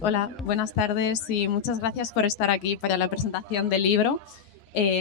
Hola, buenas tardes y muchas gracias por estar aquí para la presentación del libro.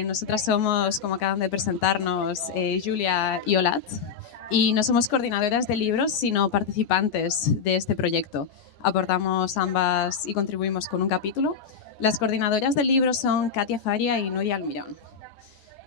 Nosotras somos, como acaban de presentarnos, Julia y Olat, y no somos coordinadoras del libro, sino participantes de este proyecto. Aportamos ambas y contribuimos con un capítulo. Las coordinadoras del libro son Katia Faria y Nuria Almirón.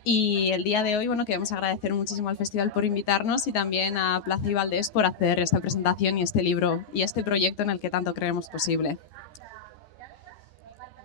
Y el día de hoy, bueno, queremos agradecer muchísimo al festival por invitarnos y también a Plaza y Valdés por hacer esta presentación y este libro y este proyecto en el que tanto creemos posible.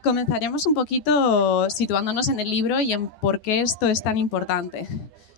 Comenzaremos un poquito situándonos en el libro y en por qué esto es tan importante.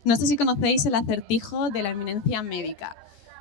No sé si conocéis el acertijo de la eminencia médica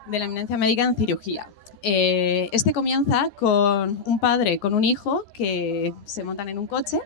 en cirugía. Este comienza con un padre con un hijo que se montan en un coche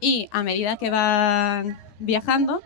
y a medida que van viajando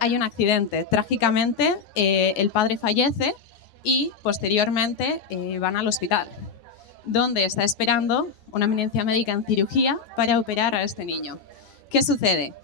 hay un accidente. Trágicamente el padre fallece y posteriormente van al hospital, donde está esperando una eminencia médica en cirugía para operar a este niño. ¿Qué sucede?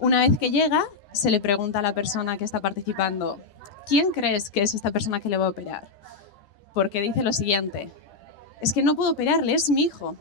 Una vez que llega, se le pregunta a la persona que está participando, ¿quién crees que es esta persona que le va a operar? Porque dice lo siguiente, es que no puedo operarle, es mi hijo.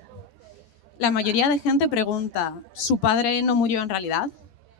La mayoría de gente pregunta, ¿su padre no murió en realidad?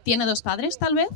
¿Tiene dos padres, tal vez?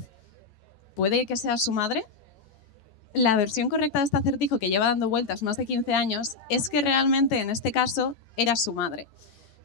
¿Puede que sea su madre? La versión correcta de este acertijo, que lleva dando vueltas más de 15 años, es que realmente en este caso era su madre.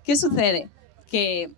¿Qué sucede? Que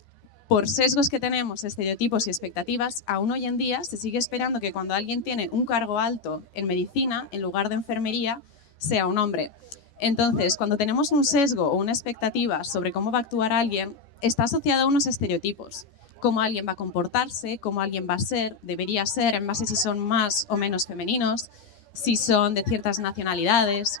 por sesgos que tenemos, estereotipos y expectativas, aún hoy en día se sigue esperando que cuando alguien tiene un cargo alto en medicina, en lugar de enfermería, sea un hombre. Entonces, cuando tenemos un sesgo o una expectativa sobre cómo va a actuar alguien, está asociado a unos estereotipos. Cómo alguien va a comportarse, cómo alguien va a ser, debería ser, en base a si son más o menos femeninos, si son de ciertas nacionalidades,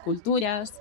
culturas,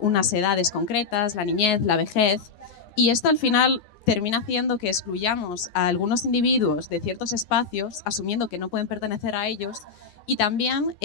unas edades concretas, la niñez, la vejez. Y esto al final termina haciendo que excluyamos a algunos individuos de ciertos espacios, asumiendo que no pueden pertenecer a ellos, y también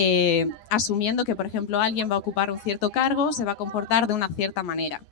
asumiendo que, por ejemplo, alguien va a ocupar un cierto cargo, se va a comportar de una cierta manera.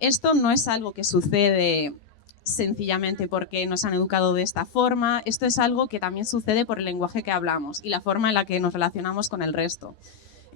Esto no es algo que sucede sencillamente porque nos han educado de esta forma, esto es algo que también sucede por el lenguaje que hablamos y la forma en la que nos relacionamos con el resto.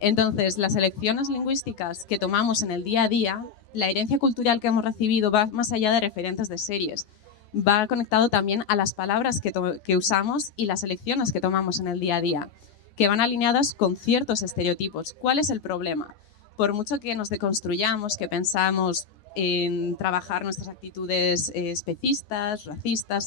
Entonces, las elecciones lingüísticas que tomamos en el día a día, la herencia cultural que hemos recibido va más allá de referentes de series, va conectado también a las palabras que usamos y las elecciones que tomamos en el día a día, que van alineadas con ciertos estereotipos. ¿Cuál es el problema? Por mucho que nos deconstruyamos, que pensamos en trabajar nuestras actitudes especistas, racistas,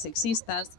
sexistas,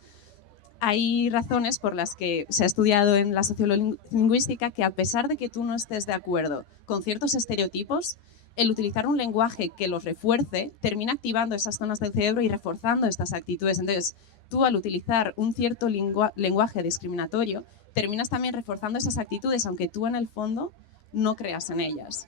hay razones por las que se ha estudiado en la sociolingüística que a pesar de que tú no estés de acuerdo con ciertos estereotipos, el utilizar un lenguaje que los refuerce termina activando esas zonas del cerebro y reforzando estas actitudes. Entonces, tú al utilizar un cierto lenguaje discriminatorio, terminas también reforzando esas actitudes, aunque tú en el fondo no creas en ellas.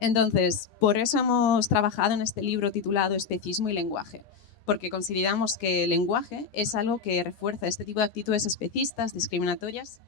Entonces, por eso hemos trabajado en este libro titulado Especismo y lenguaje, porque consideramos que el lenguaje es algo que refuerza este tipo de actitudes especistas, discriminatorias.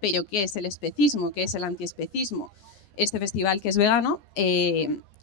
Pero ¿qué es el especismo? ¿Qué es el antiespecismo? Este festival, que es vegano,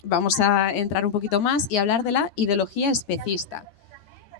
vamos a entrar un poquito más y hablar de la ideología especista.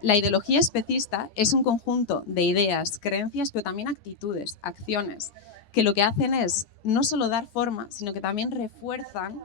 La ideología especista es un conjunto de ideas, creencias, pero también actitudes, acciones, que lo que hacen es no solo dar forma, sino que también refuerzan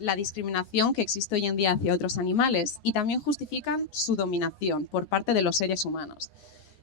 la discriminación que existe hoy en día hacia otros animales y también justifican su dominación por parte de los seres humanos.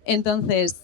Entonces,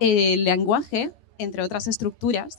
el lenguaje, entre otras estructuras,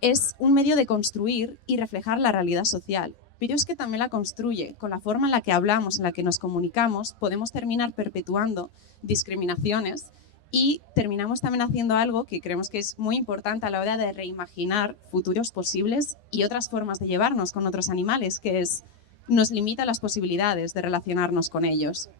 es un medio de construir y reflejar la realidad social, pero es que también la construye. Con la forma en la que hablamos, en la que nos comunicamos, podemos terminar perpetuando discriminaciones y terminamos también haciendo algo que creemos que es muy importante a la hora de reimaginar futuros posibles y otras formas de llevarnos con otros animales, que es nos limita las posibilidades de relacionarnos con ellos.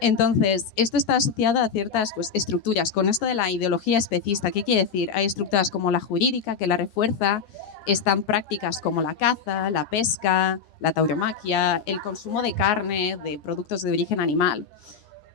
Entonces, esto está asociado a ciertas estructuras. Con esto de la ideología especista, ¿qué quiere decir? Hay estructuras como la jurídica, que la refuerza, están prácticas como la caza, la pesca, la tauromaquia, el consumo de carne, de productos de origen animal.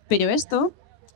Pero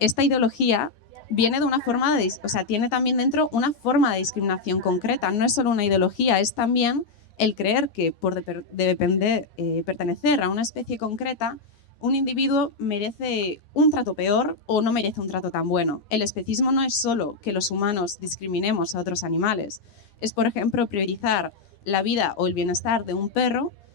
esta ideología viene de una forma tiene también dentro una forma de discriminación concreta. No es solo una ideología, es también el creer que por pertenecer a una especie concreta, un individuo merece un trato peor o no merece un trato tan bueno. El especismo no es solo que los humanos discriminemos a otros animales. Es, por ejemplo, priorizar la vida o el bienestar de un perro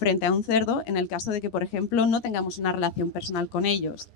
frente a un cerdo en el caso de que, por ejemplo, no tengamos una relación personal con ellos.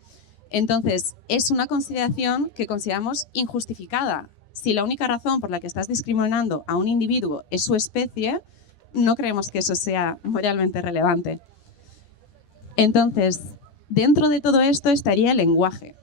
Entonces, es una consideración que consideramos injustificada. Si la única razón por la que estás discriminando a un individuo es su especie, no creemos que eso sea moralmente relevante. Entonces, dentro de todo esto estaría el lenguaje.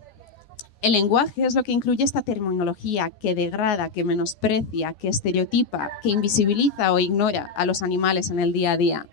El lenguaje es lo que incluye esta terminología que degrada, que menosprecia, que estereotipa, que invisibiliza o ignora a los animales en el día a día.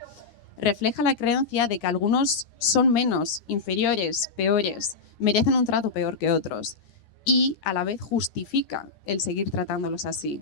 Refleja la creencia de que algunos son menos, inferiores, peores, merecen un trato peor que otros y a la vez justifica el seguir tratándolos así.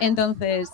Entonces,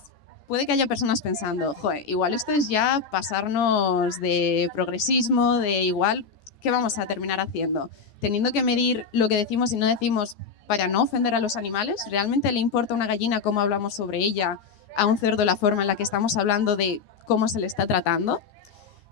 puede que haya personas pensando, joder, igual esto es ya pasarnos de progresismo, de igual, ¿qué vamos a terminar haciendo? Teniendo que medir lo que decimos y no decimos para no ofender a los animales, ¿realmente le importa a una gallina cómo hablamos sobre ella, a un cerdo la forma en la que estamos hablando de cómo se le está tratando?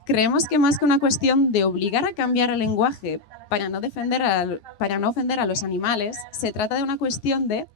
Creemos que más que una cuestión de obligar a cambiar el lenguaje para no ofender a los animales, se trata de una cuestión de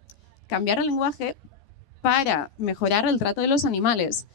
cambiar el lenguaje para mejorar el trato de los animales.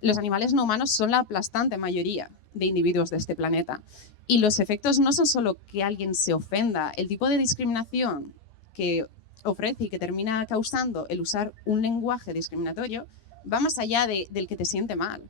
Los animales no humanos son la aplastante mayoría de individuos de este planeta. Y los efectos no son solo que alguien se ofenda, el tipo de discriminación que ofrece y que termina causando el usar un lenguaje discriminatorio va más allá del que te siente mal.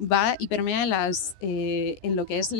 Va y permea en lo que es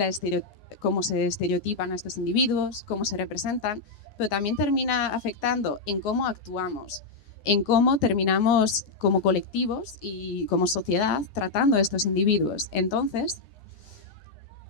cómo se estereotipan a estos individuos, cómo se representan, pero también termina afectando en cómo actuamos, en cómo terminamos como colectivos y como sociedad tratando a estos individuos. Entonces,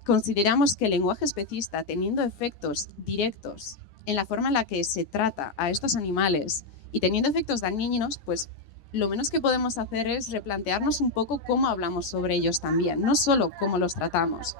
consideramos que el lenguaje especista, teniendo efectos directos en la forma en la que se trata a estos animales y teniendo efectos dañinos, pues lo menos que podemos hacer es replantearnos un poco cómo hablamos sobre ellos también, no solo cómo los tratamos.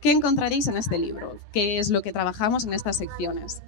¿Qué encontraréis en este libro? ¿Qué es lo que trabajamos en estas secciones?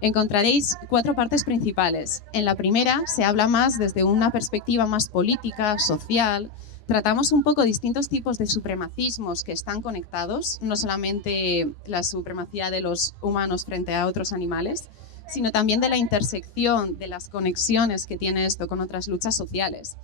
Encontraréis 4 partes principales. En la primera se habla más desde una perspectiva más política, social. Tratamos un poco distintos tipos de supremacismos que están conectados, no solamente la supremacía de los humanos frente a otros animales, sino también de la intersección, de las conexiones que tiene esto con otras luchas sociales.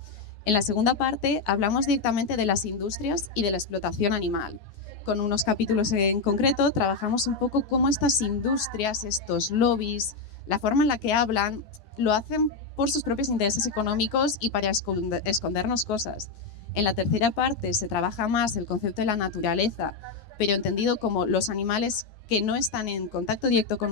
En la segunda parte hablamos directamente de las industrias y de la explotación animal. Con unos capítulos en concreto trabajamos un poco cómo estas industrias, estos lobbies, la forma en la que hablan, lo hacen por sus propios intereses económicos y para escondernos cosas. En la tercera parte se trabaja más el concepto de la naturaleza, pero entendido como los animales que no están en contacto directo con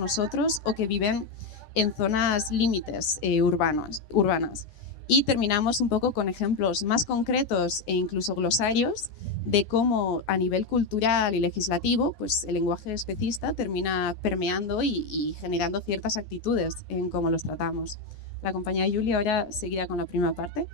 nosotros o que viven en zonas límites urbanas. Y terminamos un poco con ejemplos más concretos e incluso glosarios de cómo a nivel cultural y legislativo pues el lenguaje especista termina permeando y generando ciertas actitudes en cómo los tratamos. La compañera Julia ahora seguirà con la primera parte.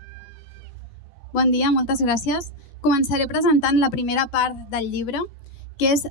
Bon dia, moltes gràcies. Començaré presentant la primera part del llibre, que és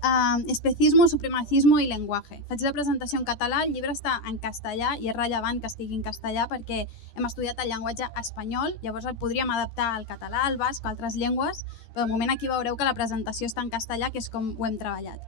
Especismo, Supremacismo i Lenguaje. Faig la presentació en català, el llibre està en castellà i és rellevant que estigui en castellà perquè hem estudiat el llenguatge espanyol, llavors el podríem adaptar al català, al basc, a altres llengües, però de moment aquí veureu que la presentació està en castellà, que és com ho hem treballat.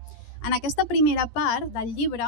En aquesta primera part del llibre,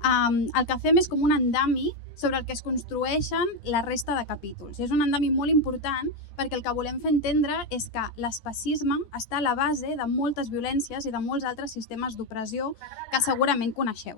el que fem és com un andami sobre el que es construeixen la resta de capítols. I és un andami molt important perquè el que volem fer entendre és que l'especisme està a la base de moltes violències i de molts altres sistemes d'opressió que segurament coneixeu.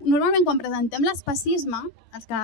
Normalment, quan presentem l'especisme, els que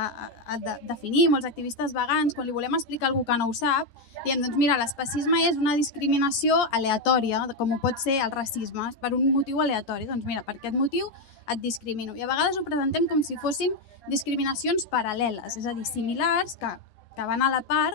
definim, els activistes vegans, quan li volem explicar a algú que no ho sap, diem, doncs mira, l'especisme és una discriminació aleatòria, com ho pot ser el racisme, per un motiu aleatori. Doncs mira, per aquest motiu et discrimino. I a vegades ho presentem com si fossin discriminacions paral·leles, és a dir, similars, que van a la part,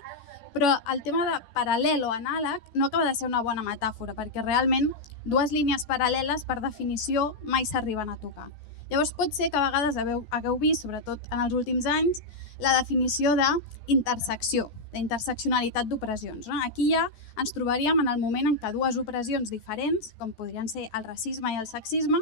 però el tema de paral·lel o anàleg no acaba de ser una bona metàfora, perquè realment dues línies paral·leles, per definició, mai s'arriben a tocar. Llavors pot ser que a vegades hagueu vist, sobretot en els últims anys, la definició d'intersecció, d'interseccionalitat d'opressions. Aquí ja ens trobaríem en el moment en què dues opressions diferents, com podrien ser el racisme i el sexisme,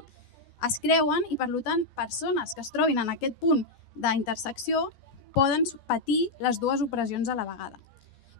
es creuen i, per tant, persones que es trobin en aquest punt d'intersecció poden patir les dues opressions a la vegada.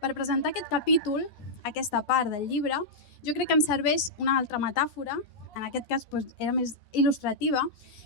Per presentar aquest capítol, aquesta part del llibre, jo crec que em serveix una altra metàfora, en aquest cas era més il·lustrativa,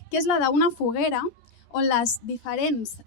que és la d'una foguera on les diferents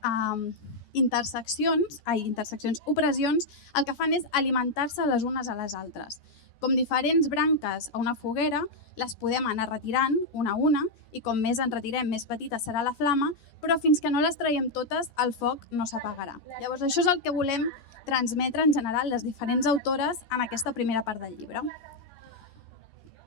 opressions, el que fan és alimentar-se les unes a les altres. Com diferents branques a una foguera, les podem anar retirant una a una i com més en retirem, més petita serà la flama, però fins que no les traiem totes, el foc no s'apagarà. Llavors, això és el que volem transmetre en general les diferents autores en aquesta primera part del llibre.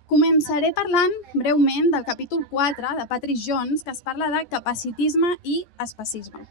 Començaré parlant breument del capítol 4 de Patrice Jones, que es parla de capacitisme i especisme.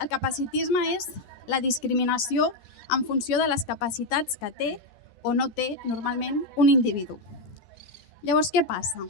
El capacitisme és la discriminació en funció de les capacitats que té o no té normalment un individu. Llavors, què passa?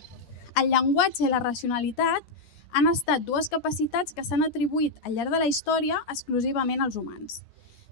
El llenguatge i la racionalitat han estat dues capacitats que s'han atribuït al llarg de la història exclusivament als humans.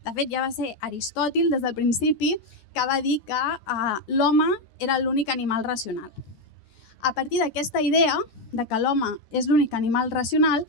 De fet, ja va ser Aristòtil, des del principi, que va dir que l'home era l'únic animal racional. A partir d'aquesta idea de que l'home és l'únic animal racional,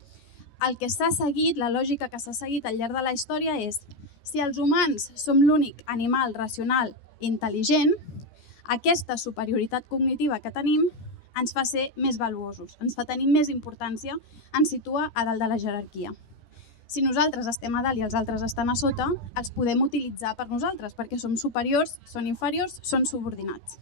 el que s'ha seguit, la lògica que s'ha seguit al llarg de la història és si els humans som l'únic animal racional intel·ligent, aquesta superioritat cognitiva que tenim ens fa ser més valuosos, ens fa tenir més importància, ens situa a dalt de la jerarquia. Si nosaltres estem a dalt i els altres estan a sota, els podem utilitzar per nosaltres, perquè som superiors, són inferiors, són subordinats.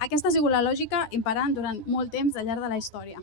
Aquesta ha sigut la lògica imperant durant molt temps al llarg de la història.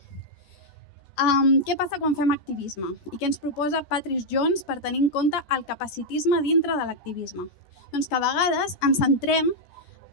Què passa quan fem activisme? I què ens proposa Patrice Jones per tenir en compte el capacitisme dintre de l'activisme? Doncs que a vegades ens centrem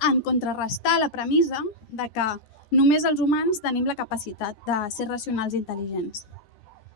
en contrarrestar la premissa de que només els humans tenim la capacitat de ser racionals i intel·ligents.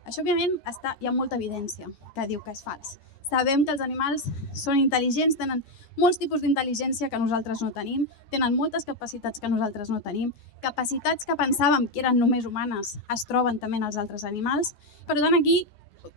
Això, òbviament, hi ha molta evidència que diu que és fals. Sabem que els animals són intel·ligents, tenen molts tipus d'intel·ligència que nosaltres no tenim, tenen moltes capacitats que nosaltres no tenim, capacitats que pensàvem que eren només humanes es troben també en els altres animals, per tant aquí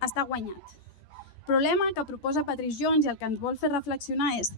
està guanyat. El problema que proposa Patrice Jones i el que ens vol fer reflexionar és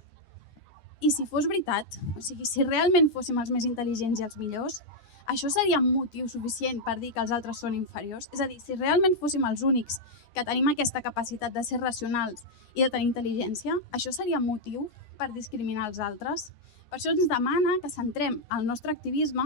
i si fos veritat, o sigui, si realment fóssim els més intel·ligents i els millors, això seria un motiu suficient per dir que els altres són inferiors? És a dir, si realment fóssim els únics que tenim aquesta capacitat de ser racionals i de tenir intel·ligència, això seria motiu per discriminar els altres? Per això ens demana que centrem el nostre activisme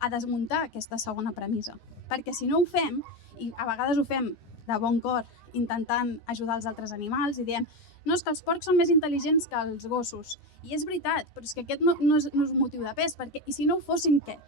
a desmuntar aquesta segona premissa. Perquè si no ho fem, i a vegades ho fem de bon cor intentant ajudar els altres animals i diem no, és que els porcs són més intel·ligents que els gossos. I és veritat, però és que aquest no és motiu de pes. I si no ho fossin, què?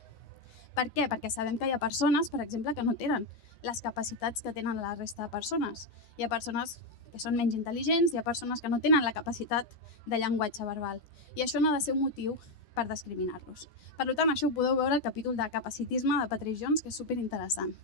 Per què? Perquè sabem que hi ha persones, per exemple, que no tenen les capacitats que tenen la resta de persones. Hi ha persones que són menys intel·ligents, hi ha persones que no tenen la capacitat de llenguatge verbal. I això no ha de ser un motiu per discriminar-los. Per tant, això ho podeu veure al capítol de capacitisme de Patrice Jones, que és superinteressant.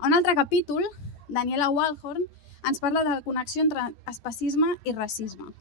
A un altre capítol, Daniela Walhorn ens parla de la connexió entre especisme i racisme.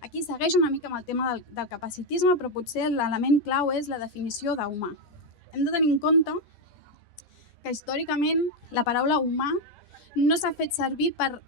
Aquí segueix una mica amb el tema del capacitisme, però potser l'element clau és la definició d'humà. Hem de tenir en compte que històricament la paraula humà no s'ha fet servir per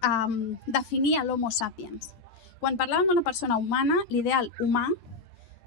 definir l'homo sapiens. Quan parlàvem d'una persona humana, l'ideal humà,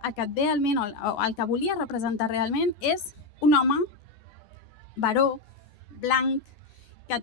el que et ve alment, o el que volia representar realment, és un home baró, blanc, que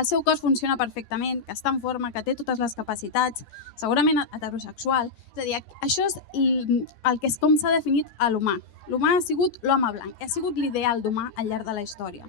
el seu cos funciona perfectament, que està en forma, que té totes les capacitats, segurament heterosexual. És a dir, això és el que és com s'ha definit a l'humà. L'humà ha sigut l'home blanc, ha sigut l'ideal d'humà al llarg de la història.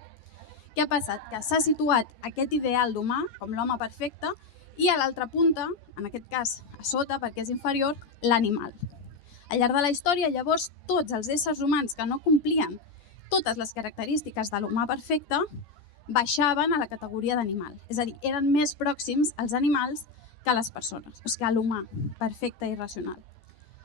Què ha passat? Que s'ha situat aquest ideal d'humà com l'home perfecte i a l'altra punta, en aquest cas a sota perquè és inferior, l'animal. Al llarg de la història, llavors, tots els éssers humans que no complien totes les característiques de l'humà perfecte baixaven a la categoria d'animal. És a dir, eren més pròxims als animals que a les persones, que a l'humà perfecte i racional.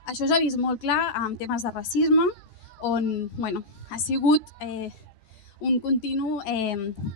Això s'ha vist molt clar en temes de racisme, on ha sigut un continu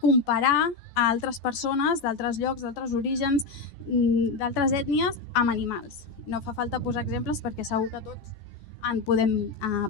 comparar a altres persones d'altres llocs, d'altres orígens, d'altres ètnies amb animals. No fa falta posar exemples perquè segur que tots en podem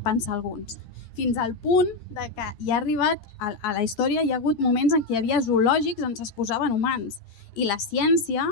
pensar alguns. Fins al punt que hi ha arribat a la història, hi ha hagut moments en què hi havia zoològics on es posaven humans i la ciència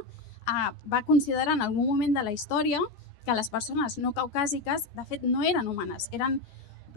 va considerar en algun moment de la història que les persones no caucàsiques de fet no eren humanes, eren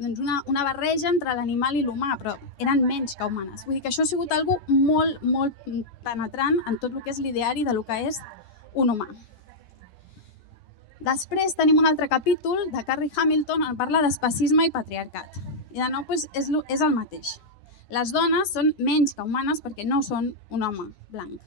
una barreja entre l'animal i l'humà, però eren menys que humanes. Vull dir que això ha sigut una cosa molt, molt penetrant en tot el que és l'ideari del que és un humà. Després tenim un altre capítol de Carrie Hamilton on parla d'especisme i patriarcat. I de nou és el mateix. Les dones són menys que humanes perquè no són un home blanc.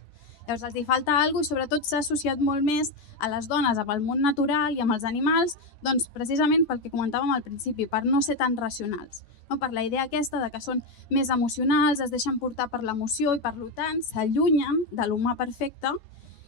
Llavors els hi falta alguna cosa i sobretot s'ha associat molt més a les dones amb el món natural i amb els animals, doncs precisament pel que comentàvem al principi, per no ser tan racionals, no? Per la idea aquesta de que són més emocionals, es deixen portar per l'emoció i per tant s'allunyen de l'humà perfecte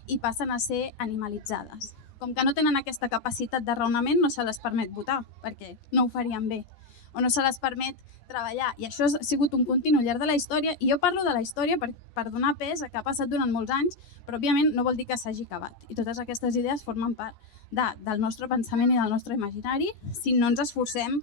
i passen a ser animalitzades. Com que no tenen aquesta capacitat de raonament, no se les permet votar, perquè no ho farien bé, o no se les permet treballar. I això ha sigut un continu al llarg de la història, i jo parlo de la història per donar pes a que ha passat durant molts anys, però òbviament no vol dir que s'hagi acabat. I totes aquestes idees formen part del nostre pensament i del nostre imaginari si no ens esforcem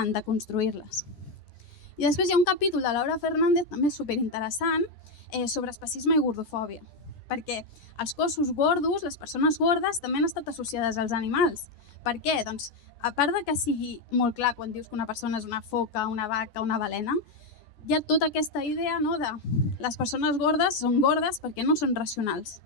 en deconstruir-les. I després hi ha un capítol de Laura Fernández, també superinteressant, sobre especisme i gordofòbia, perquè els cossos gordos, les persones gordes, també han estat associades als animals. Per què? Doncs, a part de que sigui molt clar quan dius que una persona és una foca, una vaca, una balena, hi ha tota aquesta idea, no, de les persones gordes són gordes perquè no són racionals.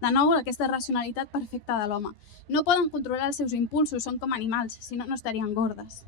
De nou, aquesta racionalitat perfecta de l'home. No poden controlar els seus impulsos, són com animals, si no, no estarien gordes.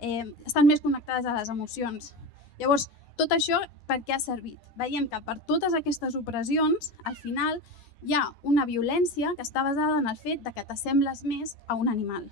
Estan més connectades a les emocions. Llavors, tot això per què ha servit? Veiem que per totes aquestes opressions, al final, hi ha una violència que està basada en el fet de que t'assembles més a un animal.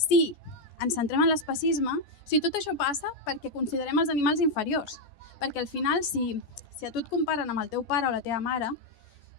Si ens centrem en l'especisme, tot això passa perquè considerem els animals inferiors. Perquè al final, si a tu et comparen amb el teu pare o la teva mare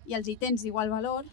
i els hi tens igual valor,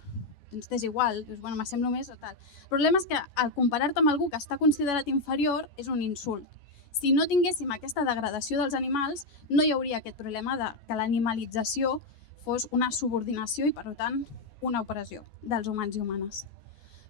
doncs t'és igual, dius, bueno, m'assemblo més o tal. El problema és que al comparar-te amb algú que està considerat inferior és un insult. Si no tinguéssim aquesta degradació dels animals, no hi hauria aquest problema de que l'animalització fos una subordinació i, per tant, una opressió dels humans i humanes.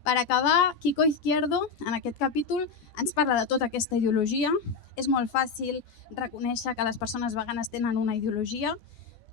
Per acabar, Kiko Izquierdo, en aquest capítol, ens parla de tota aquesta ideologia. És molt fàcil reconèixer que les persones veganes tenen una ideologia,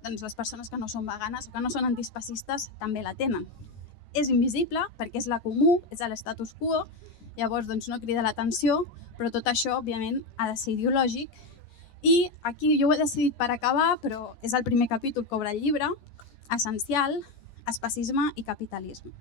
doncs les persones que no són veganes o que no són antiespecistes també la tenen. És invisible perquè és la comú, és l'estatus quo, llavors doncs, no crida l'atenció, però tot això, òbviament, ha de ser ideològic. I aquí jo ho he decidit per acabar, però és el primer capítol que obre el llibre, essencial, especisme i capitalisme.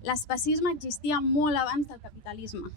L'especisme existia molt abans del capitalisme,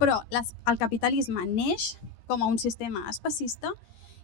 però el capitalisme neix com a un sistema especista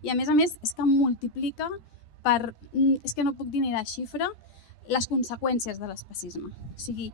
i, a més, és que multiplica per, és que no puc dir ni la xifra, les conseqüències de l'especisme. O sigui,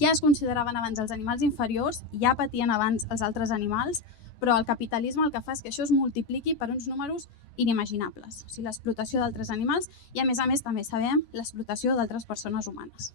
ja es consideraven abans els animals inferiors, ja patien abans els altres animals, però el capitalisme el que fa és que això es multipliqui per uns números inimaginables. O sigui, l'explotació d'altres animals i, a més, també sabem l'explotació d'altres persones humanes.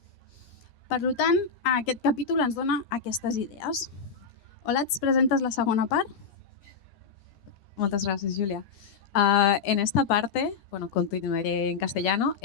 Per tant, aquest capítol ens dona aquestes idees. Hola, ¿ens presentes la segona part? Muchas gracias, Julia. En esta parte, bueno, continuaré en castellano,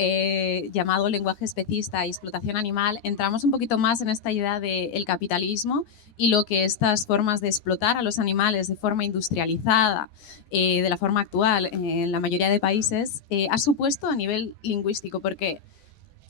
llamado lenguaje especista y explotación animal, entramos un poquito más en esta idea del capitalismo y lo que estas formas de explotar a los animales de forma industrializada, de la forma actual en la mayoría de países, ha supuesto a nivel lingüístico, porque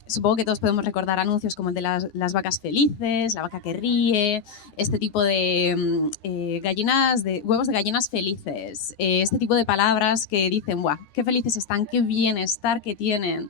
supongo que todos podemos recordar anuncios como el de las vacas felices, la vaca que ríe, este tipo de huevos de gallinas felices, este tipo de palabras que dicen, ¡buah, qué felices están, qué bienestar que tienen!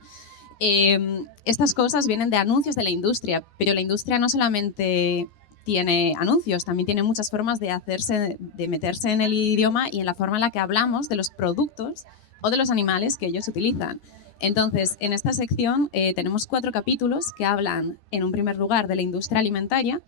Estas cosas vienen de anuncios de la industria, pero la industria no solamente tiene anuncios, también tiene muchas formas de meterse en el idioma y en la forma en la que hablamos de los productos o de los animales que ellos utilizan. Entonces, en esta sección tenemos 4 capítulos que hablan, en un primer lugar, de la industria alimentaria,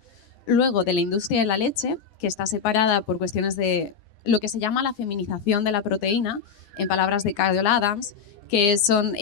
luego de la industria de la leche, que está separada por cuestiones de lo que se llama la feminización de la proteína, en palabras de Carol Adams, que son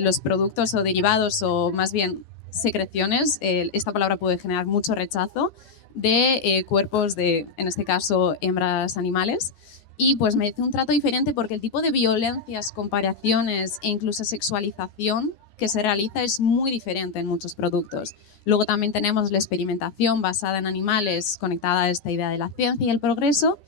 los productos o derivados, o más bien secreciones, esta palabra puede generar mucho rechazo, de cuerpos de, en este caso, hembras animales. Y pues merece un trato diferente porque el tipo de violencias, comparaciones e incluso sexualización que se realiza es muy diferente en muchos productos. Luego también tenemos la experimentación basada en animales conectada a esta idea de la ciencia y el progreso.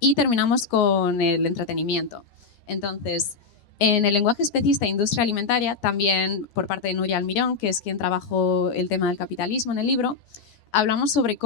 Y terminamos con el entretenimiento. Entonces, en el lenguaje especista e industria alimentaria, también por parte de Nuria Almirón, que es quien trabajó el tema del capitalismo en el libro, habla sobre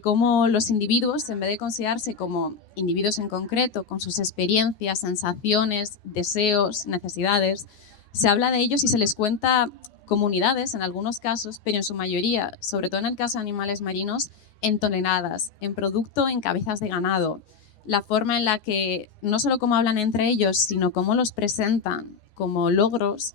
cómo los individuos, en vez de considerarse como individuos en concreto, con sus experiencias, sensaciones, deseos, necesidades, se habla de ellos y se les cuenta comunidades en algunos casos, pero en su mayoría, sobre todo en el caso de animales marinos, en toneladas, en producto, en cabezas de ganado. La forma en la que, no solo cómo hablan entre ellos, sino cómo los presentan, como logros,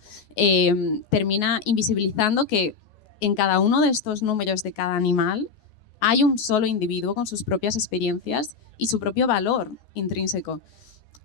termina invisibilizando que en cada uno de estos números de cada animal hay un solo individuo con sus propias experiencias y su propio valor intrínseco.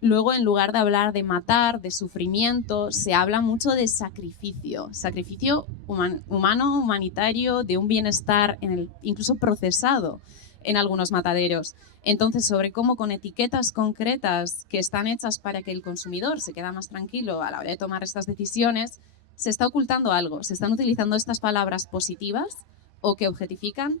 Luego, en lugar de hablar de matar, de sufrimiento, se habla mucho de sacrificio humano, humanitario, de un bienestar incluso procesado en algunos mataderos. Entonces, sobre cómo con etiquetas concretas que están hechas para que el consumidor se quede más tranquilo a la hora de tomar estas decisiones, se está ocultando algo, se están utilizando estas palabras positivas o que objetifican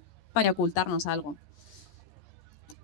para ocultarnos algo.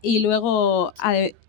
Y luego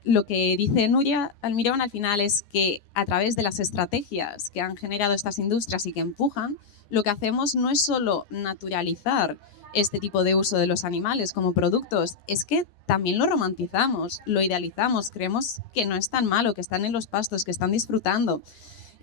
lo que dice Nuria Almirón al final es que a través de las estrategias que han generado estas industrias y que empujan, lo que hacemos no es solo naturalizar este tipo de uso de los animales como productos, es que también lo romantizamos, lo idealizamos, creemos que no es tan malo, que están en los pastos, que están disfrutando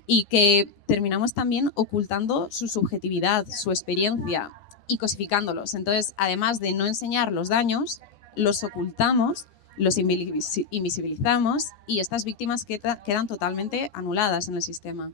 y que terminamos también ocultando su subjetividad, su experiencia y cosificándolos. Entonces, además de no enseñar los daños, los ocultamos, los invisibilizamos y estas víctimas quedan totalmente anuladas en el sistema.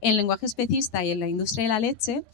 En lenguaje especista y en la industria de la leche,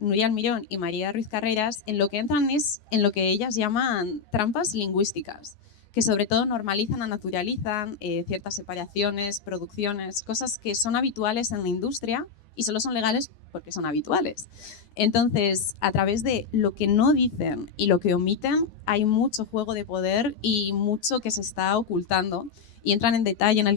Nuria Almirón y María Ruiz Carreras en lo que entran es en lo que ellas llaman trampas lingüísticas, que sobre todo normalizan o naturalizan ciertas separaciones, producciones, cosas que son habituales en la industria y solo son legales porque son habituales. Entonces, a través de lo que no dicen y lo que omiten, hay mucho juego de poder y mucho que se está ocultando. Y entran en detalle en el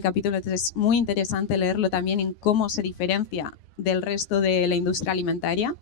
capítulo, es muy interesante leerlo también en cómo se diferencia del resto de la industria alimentaria.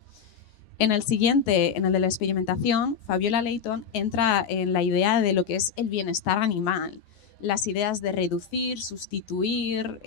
En el siguiente, en el de la experimentación, Fabiola Leighton entra en la idea de lo que es el bienestar animal, las ideas de reducir, sustituir,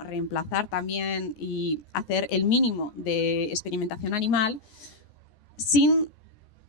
reemplazar también y hacer el mínimo de experimentación animal,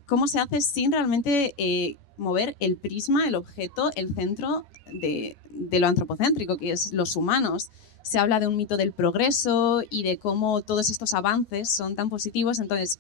cómo se hace sin realmente mover el prisma, el objeto, el centro de lo antropocéntrico, que es los humanos. Se habla de un mito del progreso y de cómo todos estos avances son tan positivos. Entonces,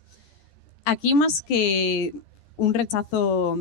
aquí más que un rechazo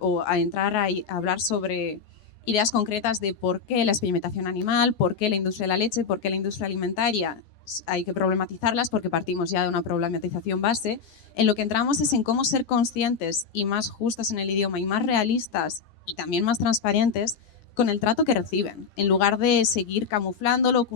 o a entrar a hablar sobre ideas concretas de por qué la experimentación animal, por qué la industria de la leche, por qué la industria alimentaria, hay que problematizarlas porque partimos ya de una problematización base. En lo que entramos es en cómo ser conscientes y más justas en el idioma y más realistas y también más transparentes con el trato que reciben, en lugar de seguir camuflándolo,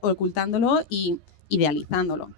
ocultándolo y idealizándolo.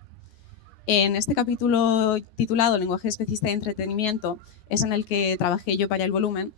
En este capítulo titulado Lenguaje especista de entretenimiento es en el que trabajé yo para el volumen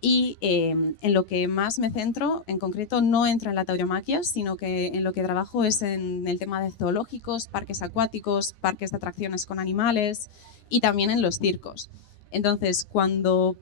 y en lo que más me centro, en concreto no entro en la tauromaquia, sino que en lo que trabajo es en el tema de zoológicos, parques acuáticos, parques de atracciones con animales y también en los circos. Entonces, cuando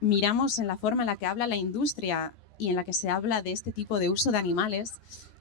miramos en la forma en la que habla la industria y en la que se habla de este tipo de uso de animales,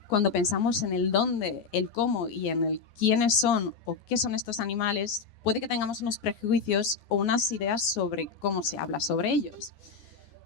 cuando pensamos en el dónde, el cómo y en el quiénes son o qué son estos animales, puede que tengamos unos prejuicios o unas ideas sobre cómo se habla sobre ellos.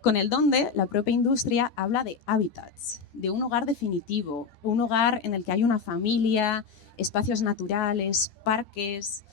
Con el dónde, la propia industria habla de hábitats, de un hogar definitivo, un hogar en el que hay una familia, espacios naturales, parques.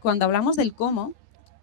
Cuando hablamos del cómo,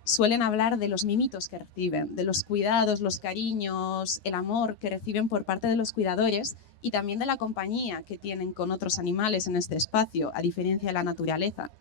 suelen hablar de los mimitos que reciben, de los cuidados, los cariños, el amor que reciben por parte de los cuidadores y también de la compañía que tienen con otros animales en este espacio, a diferencia de la naturaleza.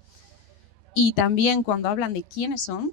Y también cuando hablan de quiénes son,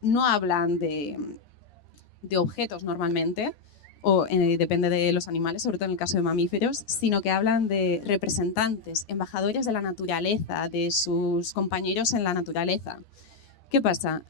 no hablan de objetos normalmente, o depende de los animales, sobre todo en el caso de mamíferos, sino que hablan de representantes, embajadores de la naturaleza, de sus compañeros en la naturaleza. ¿Qué pasa?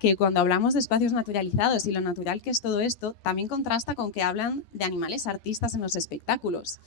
Que cuando hablamos de espacios naturalizados y lo natural que es todo esto, también contrasta con que hablan de animales artistas en los espectáculos,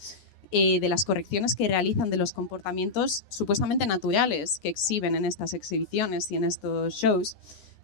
de las correcciones que realizan de los comportamientos supuestamente naturales que exhiben en estas exhibiciones y en estos shows.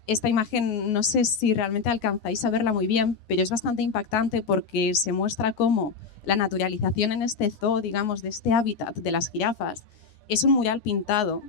Esta imagen no sé si realmente alcanzáis a verla muy bien, pero es bastante impactante porque se muestra cómo la naturalización en este zoo, digamos, de este hábitat de las jirafas, es un mural pintado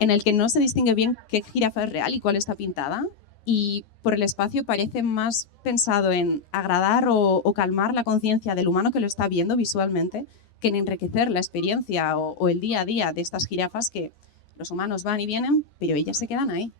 en el que no se distingue bien qué jirafa es real y cuál está pintada, y por el espacio parece más pensado en agradar o calmar la conciencia del humano que lo está viendo visualmente que en enriquecer la experiencia o el día a día de estas jirafas que los humanos van y vienen, pero ellas se quedan ahí.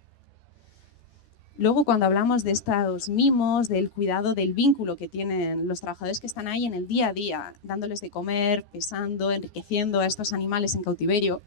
Luego, cuando hablamos de estos mimos, del cuidado del vínculo que tienen los trabajadores que están ahí en el día a día, dándoles de comer, pesando, enriqueciendo a estos animales en cautiverio,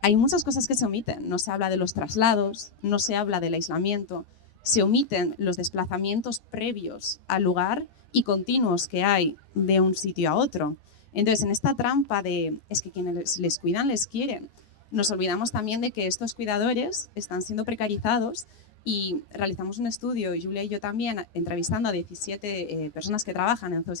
hay muchas cosas que se omiten. No se habla de los traslados, no se habla del aislamiento, se omiten los desplazamientos previos al lugar y continuos que hay de un sitio a otro. Entonces, en esta trampa de es que quienes les cuidan les quieren, nos olvidamos también de que estos cuidadores están siendo precarizados y realizamos un estudio, Julia y yo también, entrevistando a 17 personas que trabajan en zoos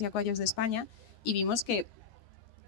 y acuarios de España, y vimos que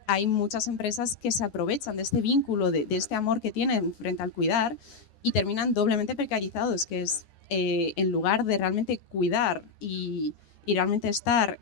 hay muchas empresas que se aprovechan de este vínculo, de este amor que tienen frente al cuidar y terminan doblemente precarizados, que es en lugar de realmente cuidar y realmente estar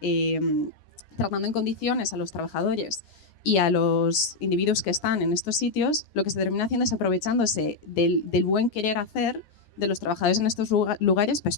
tratando en condiciones a los trabajadores y a los individuos que están en estos sitios, lo que se termina haciendo es aprovechándose del buen querer hacer de los trabajadores en estos lugares para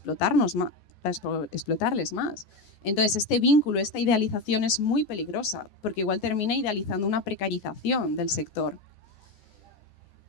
explotarles más. Entonces, este vínculo, esta idealización es muy peligrosa, porque igual termina idealizando una precarización del sector.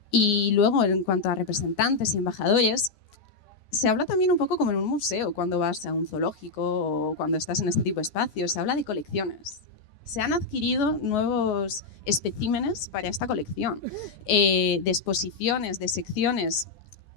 Y luego, en cuanto a representantes y embajadores, se habla también un poco como en un museo, cuando vas a un zoológico o cuando estás en este tipo de espacios, se habla de colecciones. Se han adquirido nuevos especímenes para esta colección, de exposiciones, de secciones.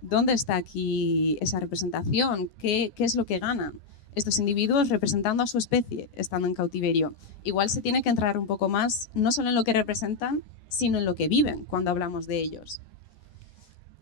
¿Dónde está aquí esa representación? ¿Qué es lo que ganan estos individuos representando a su especie estando en cautiverio? Igual se tiene que entrar un poco más, no solo en lo que representan, sino en lo que viven cuando hablamos de ellos.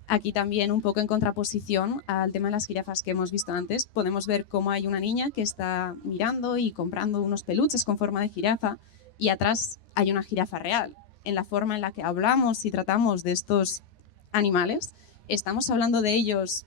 Aquí también, un poco en contraposición al tema de las jirafas que hemos visto antes, podemos ver cómo hay una niña que está mirando y comprando unos peluches con forma de jirafa y atrás hay una jirafa real. En la forma en la que hablamos y tratamos de estos animales, estamos hablando de ellos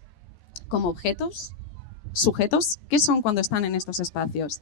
como objetos, sujetos. ¿Qué son cuando están en estos espacios?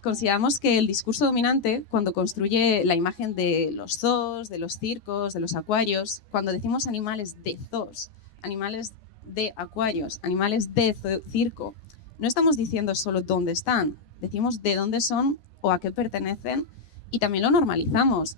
Consideramos que el discurso dominante, cuando construye la imagen de los zoos, de los circos, de los acuarios, cuando decimos animales de zoos, animales de acuarios, animales de circo, no estamos diciendo solo dónde están, decimos de dónde son o a qué pertenecen y también lo normalizamos.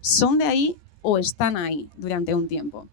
Son de ahí o están ahí durante un tiempo.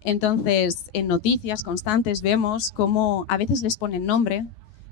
Entonces, en noticias constantes vemos cómo a veces les ponen nombre.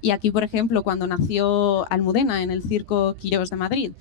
Y aquí, por ejemplo, cuando nació Almudena en el Circo Quirós de Madrid,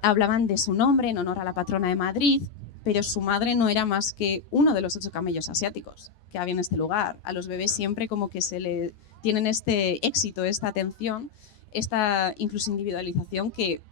hablaban de su nombre en honor a la patrona de Madrid, pero su madre no era más que uno de los 8 camellos asiáticos que había en este lugar. A los bebés siempre como que se le tienen este éxito, esta atención, esta incluso individualización que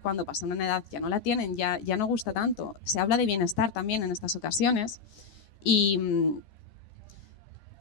cuando pasan una edad ya no la tienen, ya no gusta tanto. Se habla de bienestar también en estas ocasiones y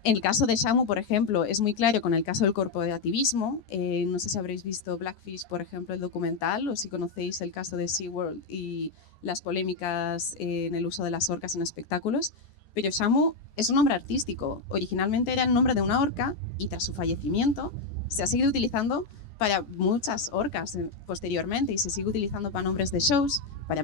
en el caso de Shamu, por ejemplo, es muy claro con el caso del corporativismo. No sé si habréis visto Blackfish, por ejemplo, el documental, o si conocéis el caso de SeaWorld y las polémicas en el uso de las orcas en espectáculos. Pero Shamu es un nombre artístico. Originalmente era el nombre de una orca y tras su fallecimiento se ha seguido utilizando para muchas orcas posteriormente y se sigue utilizando para nombres de shows, para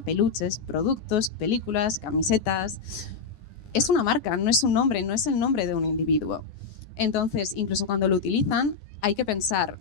peluches, productos, películas, camisetas. Es una marca, no es un nombre, no es el nombre de un individuo. Entonces, incluso cuando lo utilizan, hay que pensar,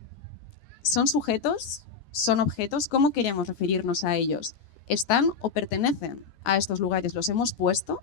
¿son sujetos? ¿Son objetos? ¿Cómo queremos referirnos a ellos? ¿Están o pertenecen a estos lugares? ¿Los hemos puesto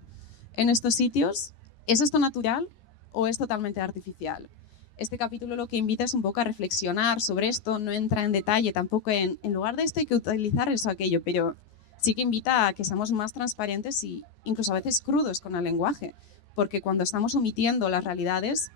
en estos sitios? ¿Es esto natural o es totalmente artificial? Este capítulo lo que invita es un poco a reflexionar sobre esto, no entra en detalle tampoco en lugar de esto hay que utilizar eso o aquello, pero sí que invita a que seamos más transparentes y incluso a veces crudos con el lenguaje, porque cuando estamos omitiendo las realidades,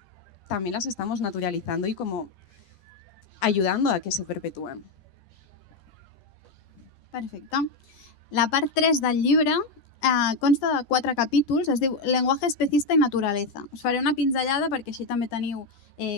también las estamos naturalizando y como ayudando a que se perpetúen. Perfecte. La part 3 del llibre consta de 4 capítols, es diu Lenguaje especista i naturaleza. Us faré una pinzellada perquè així també teniu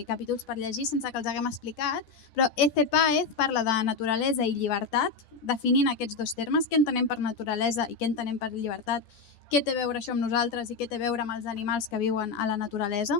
capítols per llegir sense que els haguem explicat, però Ece Páez parla de naturalesa i llibertat, definint aquests dos termes, què entenem per naturalesa i què entenem per llibertat, què té a veure això amb nosaltres i què té a veure amb els animals que viuen a la naturalesa.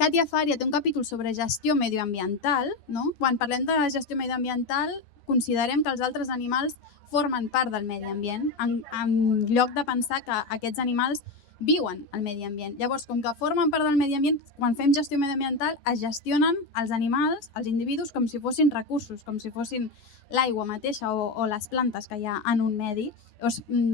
Katia Faria té un capítol sobre gestió medioambiental, no? Quan parlem de gestió medioambiental considerem que els altres animals formen part del medi ambient, en lloc de pensar que aquests animals viuen al medi ambient. Llavors, com que formen part del medi ambient, quan fem gestió mediambiental es gestionen els animals, els individus, com si fossin recursos, com si fossin l'aigua mateixa o les plantes que hi ha en un medi. Llavors,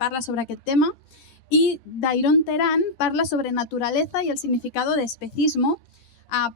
parla sobre aquest tema I Dairon Teran parla sobre naturaleza i el significado de especismo,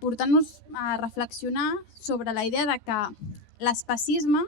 portant-nos a reflexionar sobre la idea de que l'antispecisme,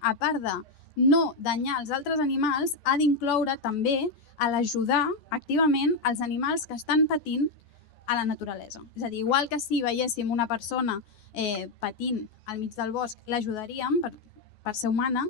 a part de no danyar els altres animals, ha d'incloure també a l'ajudar activament els animals que estan patint a la naturalesa. És a dir, igual que si veiéssim una persona patint al mig del bosc, l'ajudaríem per ser humana,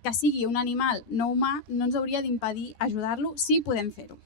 que sigui un animal no humà no ens hauria d'impedir ajudar-lo si podem fer-ho.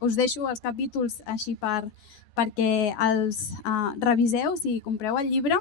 Us deixo els capítols així perquè els reviseu si compreu el llibre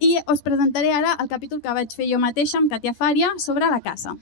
i us presentaré ara el capítol que vaig fer jo mateixa amb Katia Faria sobre la caça.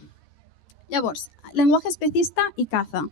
Llavors, llenguatge especista i caza.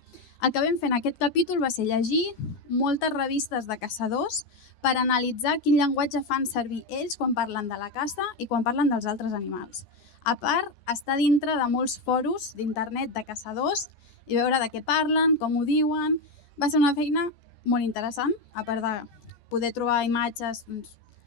El que vam fer en aquest capítol va ser llegir moltes revistes de caçadors per analitzar quin llenguatge fan servir ells quan parlen de la caça i quan parlen dels altres animals. A part, estar dintre de molts foros d'internet de caçadors i veure de què parlen, com ho diuen. Va ser una feina molt interessant, a part de poder trobar imatges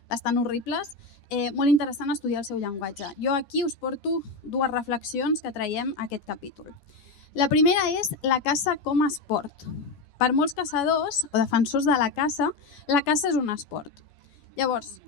bastant horribles, molt interessant estudiar el seu llenguatge. Jo aquí us porto dues reflexions que traiem a aquest capítol. La primera és la caça com a esport. Per molts caçadors o defensors de la caça és un esport. Llavors,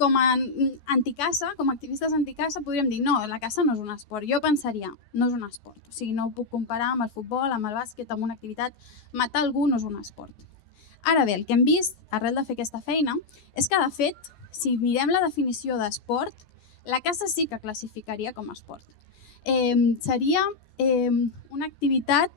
com a anticaça, com a activistes anticaça, podríem dir no, la caça no és un esport. Jo pensaria, no és un esport. O sigui, no ho puc comparar amb el futbol, amb el bàsquet, amb una activitat. Matar algú no és un esport. Ara bé, el que hem vist, arrel de fer aquesta feina, és que, de fet, si mirem la definició d'esport, la caça sí que classificaria com a esport. Seria una activitat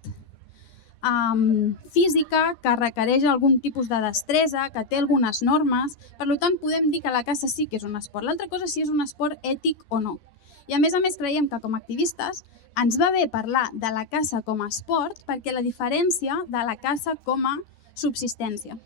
física que requereix algun tipus de destresa, que té algunes normes. Per tant, podem dir que la caça sí que és un esport. L'altra cosa és si és un esport ètic o no. I a més creiem que com a activistes ens va bé parlar de la caça com a esport perquè la diferència de la caça com a subsistència.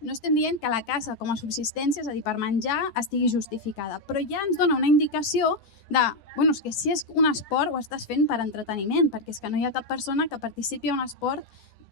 No estem dient que la caça com a subsistència, és a dir, per menjar, estigui justificada, però ja ens dona una indicació de, bueno, és que si és un esport ho estàs fent per entreteniment, perquè és que no hi ha cap persona que participi en un esport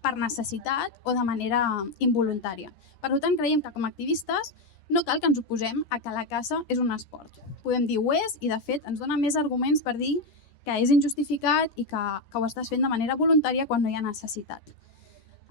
per necessitat o de manera involuntària. Per tant, creiem que com a activistes no cal que ens oposem a que la caça és un esport. Podem dir ho és i, de fet, ens dona més arguments per dir que és injustificat i que ho estàs fent de manera voluntària quan no hi ha necessitat.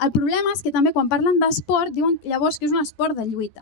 El problema és que també quan parlen d'esport diuen llavors que és un esport de lluita.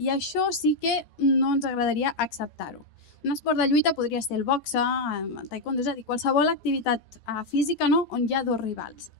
I això sí que no ens agradaria acceptar-ho. Un esport de lluita podria ser el boxe, el taekwondo, és a dir, qualsevol activitat física on hi ha dos rivals.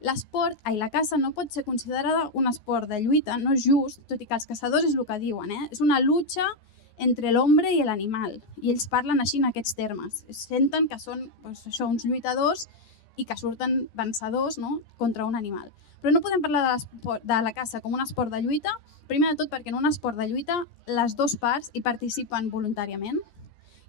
La caça no pot ser considerada un esport de lluita, no és just, tot i que els caçadors és el que diuen, és una lucha entre l'home i l'animal. I ells parlen així en aquests termes. Senten que són uns lluitadors i que surten vencedors contra un animal. Però no podem parlar de la caça com un esport de lluita, primer de tot perquè en un esport de lluita les dues parts hi participen voluntàriament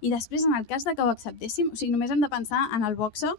i després, en el cas que ho acceptéssim, o sigui, només hem de pensar en el boxe,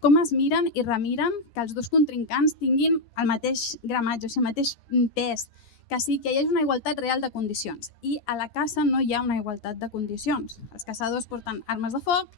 com es miren i remiren que els dos contrincants tinguin el mateix gramatge, o sigui, el mateix pes, que sí que hi hagi una igualtat real de condicions. I a la caça no hi ha una igualtat de condicions. Els caçadors porten armes de foc,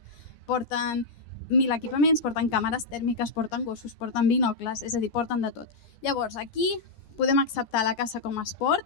porten 1.000 equipaments, porten càmeres tèrmiques, porten gossos, porten binocles, és a dir, porten de tot. Llavors, aquí podem acceptar la caça com a esport,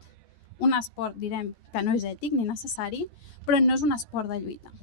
un esport, direm, que no és ètic ni necessari, però no és un esport de lluita.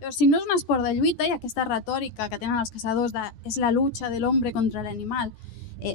Llavors, si no és un esport de lluita i aquesta retòrica que tenen els caçadors de és la lucha del hombre contra l'animal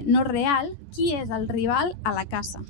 no és real, qui és el rival a la caça?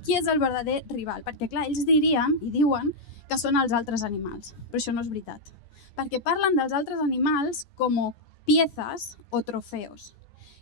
Qui és el verdader rival? Perquè, clar, ells dirien i diuen que són els altres animals, però això no és veritat. Perquè parlen dels altres animals com piezas o trofeos.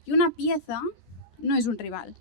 I una pieza no és un rival.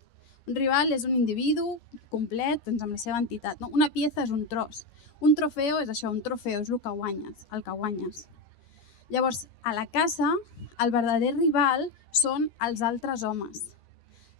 Un rival és un individu complet, amb la seva entitat. Una pieza és un tros. Un trofeo és això, un trofeo és el que guanyes. Llavors, a la caça, el verdader rival són els altres homes.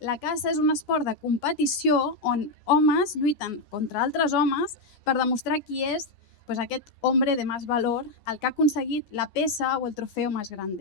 La caça és un esport de competició on homes lluiten contra altres homes per demostrar qui és aquest hombre de més valor, el que ha aconseguit la peça o el trofeu més gran.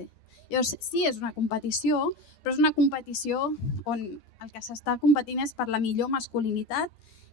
Llavors, sí, és una competició, però és una competició on el que s'està competint és per la millor masculinitat,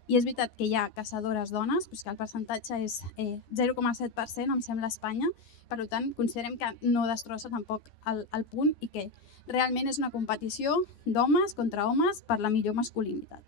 i és veritat que hi ha caçadores dones, que el percentatge és 0,7%, em sembla, a Espanya, per tant, considerem que no destrossa tampoc el punt i que realment és una competició d'homes contra homes per la millor masculinitat.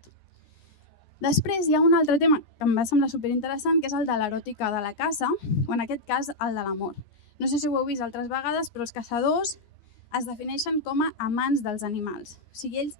Després hi ha un altre tema que em va semblar superinteressant, que és el de l'eròtica de la caça, o en aquest cas el de l'amor. No sé si ho heu vist altres vegades, però els caçadors es defineixen com a amants dels animals. O sigui, ells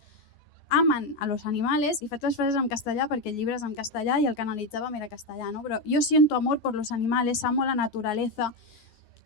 amen a los animales, i faig les frases en castellà perquè el llibre és en castellà i el que analitzàvem era castellà, no? Però yo siento amor por los animales, amo la naturaleza.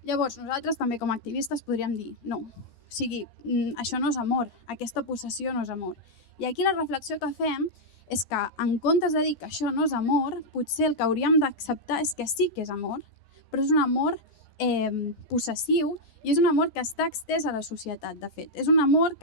Llavors, nosaltres també com a activistes podríem dir, no, o sigui, això no és amor, aquesta possessió no és amor. I aquí la reflexió que fem és que en comptes de dir que això no és amor, potser el que hauríem d'acceptar és que sí que és amor, però és un amor possessiu i és un amor que està extès a la societat, de fet. És un amor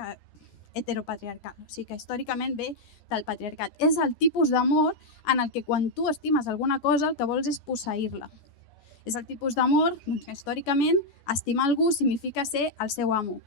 heteropatriarcal, o sigui que històricament ve del patriarcat. És el tipus d'amor en el que quan tu estimes alguna cosa el que vols és posseir-la. És el tipus d'amor que històricament estimar algú significa ser el seu amo,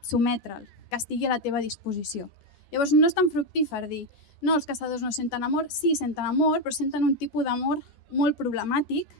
sometre'l, que estigui a la teva disposició. Llavors no és tan fructífer dir no, els caçadors no senten amor, sí, senten amor, però senten un tipus d'amor molt problemàtic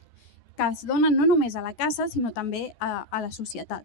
que es donen no només a la caça, sinó també a la societat.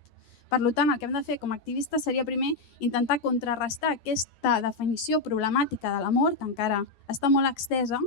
Per tant, el que hem de fer com a activistes seria primer intentar contrarrestar aquesta definició problemàtica de l'amor, que encara està molt extesa,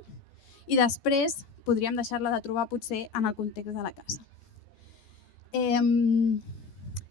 i després podríem deixar-la de trobar potser en el context de la caça.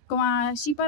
Com així per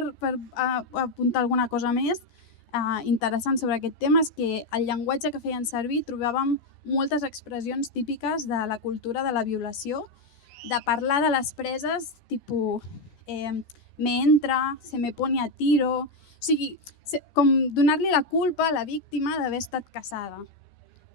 apuntar alguna cosa més interessant sobre aquest tema és que el llenguatge que feien servir trobàvem moltes expressions típiques de la cultura de la violació, de parlar de les preses, tipus me entra, se me pone a tiro, o sigui, com donar-li la culpa a la víctima d'haver estat caçada.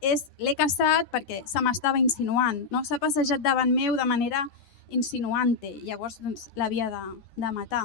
L'he caçat perquè se m'estava insinuant, no? S'ha passejat davant meu de manera insinuante, llavors l'havia de matar.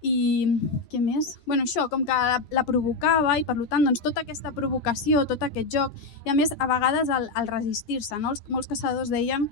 I què més? Bueno, això, com que la provocava i per tant tota aquesta provocació, tot aquest joc, i a més a vegades el resistir-se, molts caçadors deien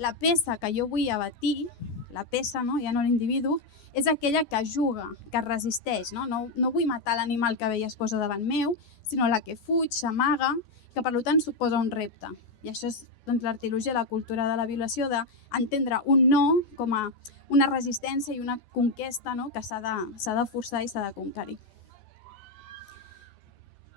la peça que jo vull abatir, la peça, ja no l'individu, és aquella que juga, que resisteix. No vull matar l'animal que ve i es posa davant meu, sinó la que fuig, s'amaga, que per tant suposa un repte. I això és l'artilugia, la cultura de la violació, d'entendre un no com a una resistència i una conquesta que s'ha de forçar i s'ha de conquerir.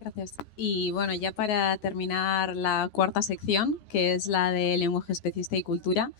Gracias. Y bueno, ya para terminar la cuarta sección, que es la de lenguaje especista y cultura,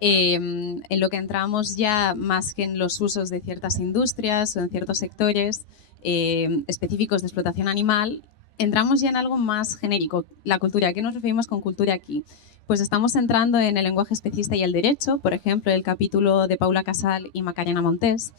en lo que entramos ya más que en los usos de ciertas industrias o en ciertos sectores específicos de explotación animal, entramos ya en algo más genérico, la cultura. ¿A qué nos referimos con cultura aquí? Pues estamos entrando en el lenguaje especista y el derecho, por ejemplo, el capítulo de Paula Casal y Macarena Montés,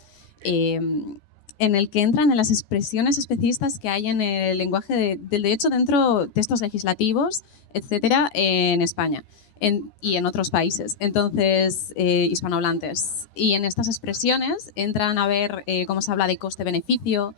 en el que entran en las expresiones especistas que hay en el lenguaje del derecho dentro de textos legislativos, etcétera, en España y en otros países, entonces hispanohablantes. Y en estas expresiones entran a ver cómo se habla de coste-beneficio,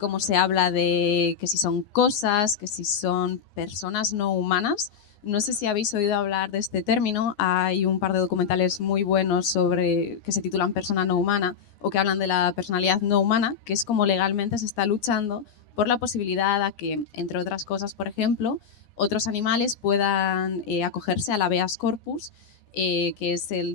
cómo se habla de que si son cosas, que si son personas no humanas. No sé si habéis oído hablar de este término, hay un par de documentales muy buenos que se titulan Persona no humana o que hablan de la personalidad no humana, que es como legalmente se está luchando por la posibilidad de que, entre otras cosas, por ejemplo, otros animales puedan acogerse al habeas corpus, que es el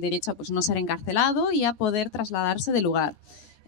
derecho a no ser encarcelado y a poder trasladarse de lugar.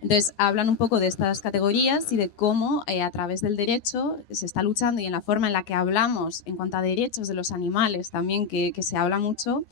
Entonces, hablan un poco de estas categorías y de cómo a través del derecho se está luchando y en la forma en la que hablamos en cuanto a derechos de los animales también, que se habla mucho,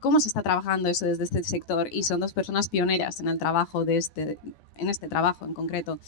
cómo se está trabajando eso desde este sector. Y son dos personas pioneras en el trabajo en este trabajo en concreto.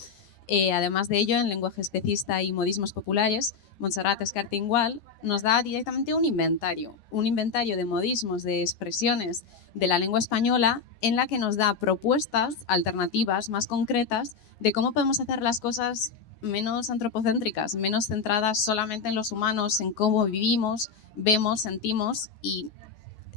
Además de ello, en lenguaje especista y modismos populares, Montserrat Escartingual nos da directamente un inventario de modismos, de expresiones de la lengua española, en la que nos da propuestas alternativas más concretas de cómo podemos hacer las cosas menos antropocéntricas, menos centradas solamente en los humanos, en cómo vivimos, vemos, sentimos y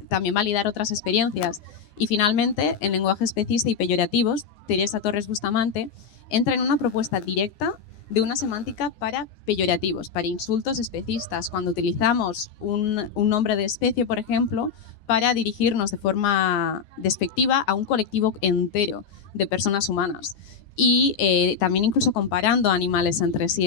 también validar otras experiencias. Y finalmente, en lenguaje especista y peyorativos, Teresa Torres Bustamante entra en una propuesta directa de una semántica para peyorativos, para insultos especistas, cuando utilizamos un nombre de especie, por ejemplo, para dirigirnos de forma despectiva a un colectivo entero de personas humanas. Y también incluso comparando animales entre sí.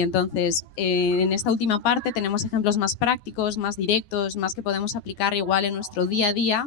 Entonces, en esta última parte tenemos ejemplos más prácticos, más directos, más que podemos aplicar igual en nuestro día a día,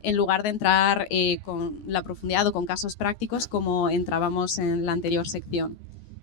en lugar de entrar con la profundidad o con casos prácticos como entrábamos en la anterior sección.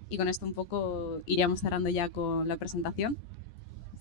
Y con esto un poco iríamos cerrando ya con la presentación.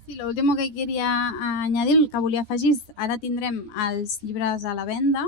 Sí, l'últim que queria añadir, el que volia afegir, ara tindrem els llibres a la venda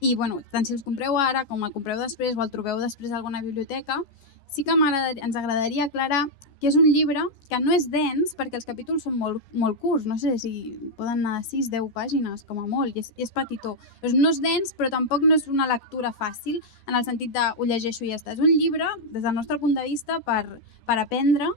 I bueno, tant si els compreu ara com el compreu després o el trobeu després a alguna biblioteca, sí que ens agradaria aclarar que és un llibre que no és dens perquè els capítols són molt curts, no sé si poden anar de 6-10 pàgines com a molt, i és petitó. Doncs no és dens, però tampoc no és una lectura fàcil en el sentit de ho llegeixo i ja està. És un llibre, des del nostre punt de vista, per aprendre,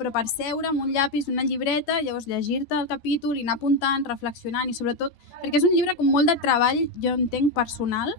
però per seure amb un llapis, una llibreta, llavors llegir-te el capítol i anar apuntant, reflexionant i sobretot perquè és un llibre com molt de treball, jo entenc, personal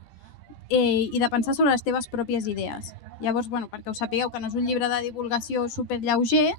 i de pensar sobre les teves pròpies idees. Llavors, bueno, perquè ho sapigueu que no és un llibre de divulgació superlleuger,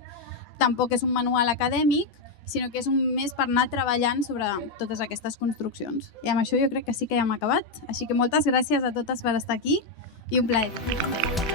tampoc és un manual acadèmic, sinó que és més per anar treballant sobre totes aquestes construccions. I amb això jo crec que sí que ja hem acabat, així que moltes gràcies a totes per estar aquí i un plaer.